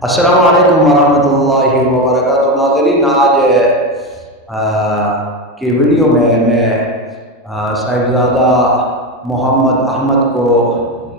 अस्सलामु अलैकुम वरहमतुल्लाहि वबरकातुहू। नाज़रीन, आज की वीडियो में मैं साहिबजादा मोहम्मद अहमद को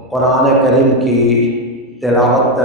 कुरान करीम की तिलावत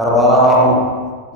करवा रहा हूँ।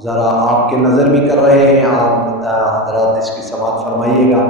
ज़रा आपकी नज़र भी कर रहे हैं, आप हज़रात इसकी समाअत फरमाइएगा।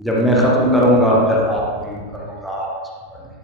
जब मैं ख़त्म करूँगा फिर आपको यूँ करूँगा, आप इसमें पढ़ें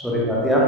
सूरह फातिहा।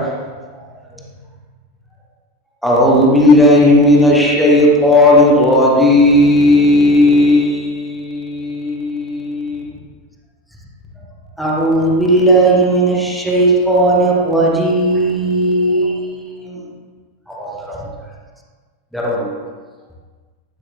अऊज़ु बिल्लाहि मिनश शैतानिर रजीम। أعوذ بالله من الشيطان الرجيم.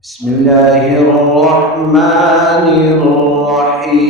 बिस्मिल्लाहिर रहमानिर रहीम।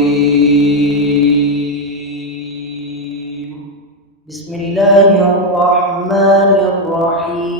بسم الله الرحمن الرحيم.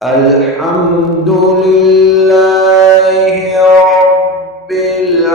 अल्हम्दुलिल्लाहि रब्बिल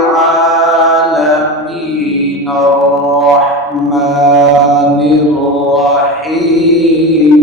आलमीन अर्रहमानिर रहीम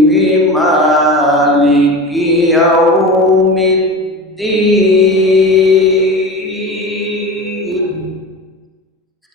मालिकि यौमिद्दीन।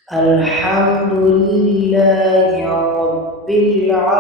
الحمد لله رب العالمين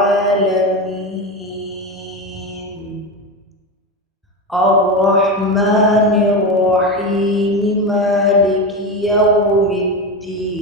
الرحمن الرحيم مالك يوم الدين.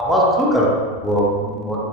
आवाज खुलकर वो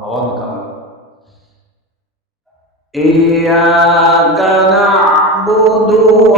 आवाज निकालो। इय्याका नअबुदु व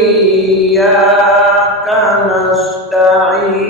इय्याका नस्तईन।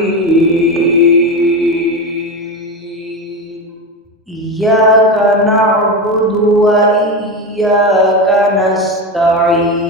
إياك نعبد وإياك نستعين.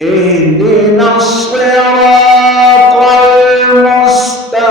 اهدنا الصراط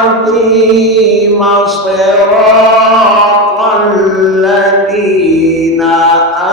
المستقيم صراط الذين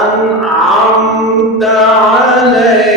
أنعمت عليهم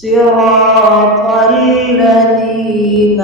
صراط الذين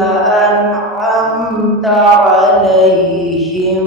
أنعمت عليهم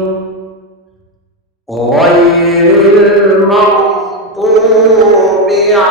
غير المغضوب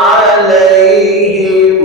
عليهم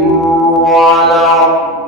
ولا الضالين.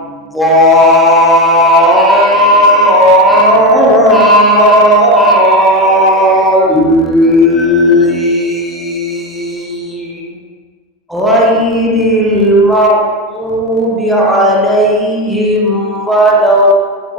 غير المغضوب عليهم ولا الضالين.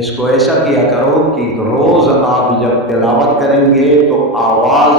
इसको ऐसा किया करो कि रोज आप जब तिलावत करेंगे तो आवाज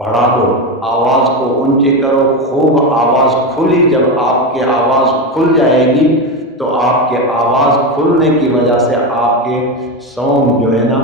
बढ़ा दो, आवाज को ऊंची करो, खूब आवाज खुली। जब आपकी आवाज खुल जाएगी तो आपके आवाज खुलने की वजह से आपके साउंड जो है ना,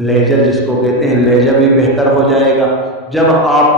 लेजर जिसको कहते हैं, लेजर भी बेहतर हो जाएगा। जब आप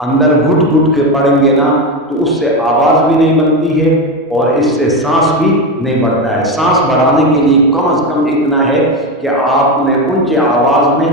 अंदर घुट घुट के पढ़ेंगे ना तो उससे आवाज भी नहीं बनती है और इससे सांस भी नहीं बढ़ता है। सांस बढ़ाने के लिए कम से कम इतना है कि आपने ऊंचे आवाज में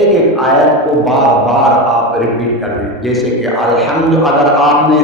एक एक आयत को बार बार आप रिपीट कर दें। जैसे कि अल्हम्द, अगर आपने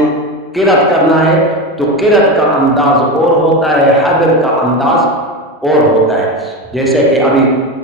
किरत करना है तो किरत का अंदाज और होता है, हदर का अंदाज और होता है। जैसे कि अभी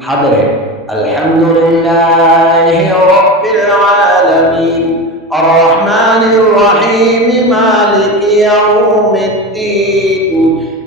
हदर है अल्हम्दुलिल्लाहि रब्बिल आलमीन अर्रहमानिर रहीम मालिकि यौमिद्दीन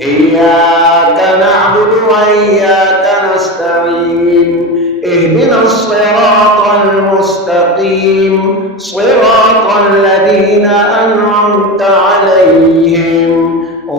इय्याका नअबुदु व इय्याका नस्तईन इहदिनस सिरातल मुस्तकीम सिरातल लज़ीना अनअमता अलैहिम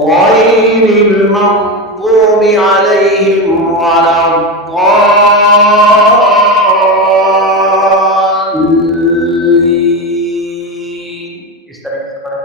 गैरिल मग़ज़ूबि अलैहिम वलद्दाल्लीन। इस तरह से पढ़ें।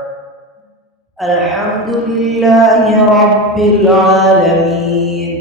الحمد لله رب العالمين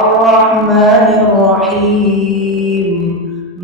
الرحمن الرحيم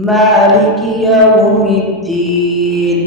مالك يوم الدين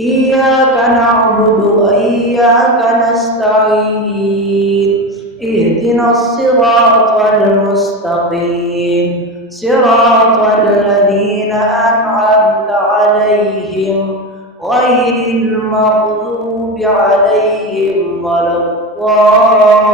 إياك نعبد وإياك نستعين اهدنا الصراط المستقيم صراط الذين أنعمت عليهم عليهم ولا الضالين.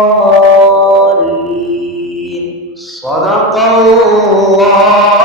صدق الله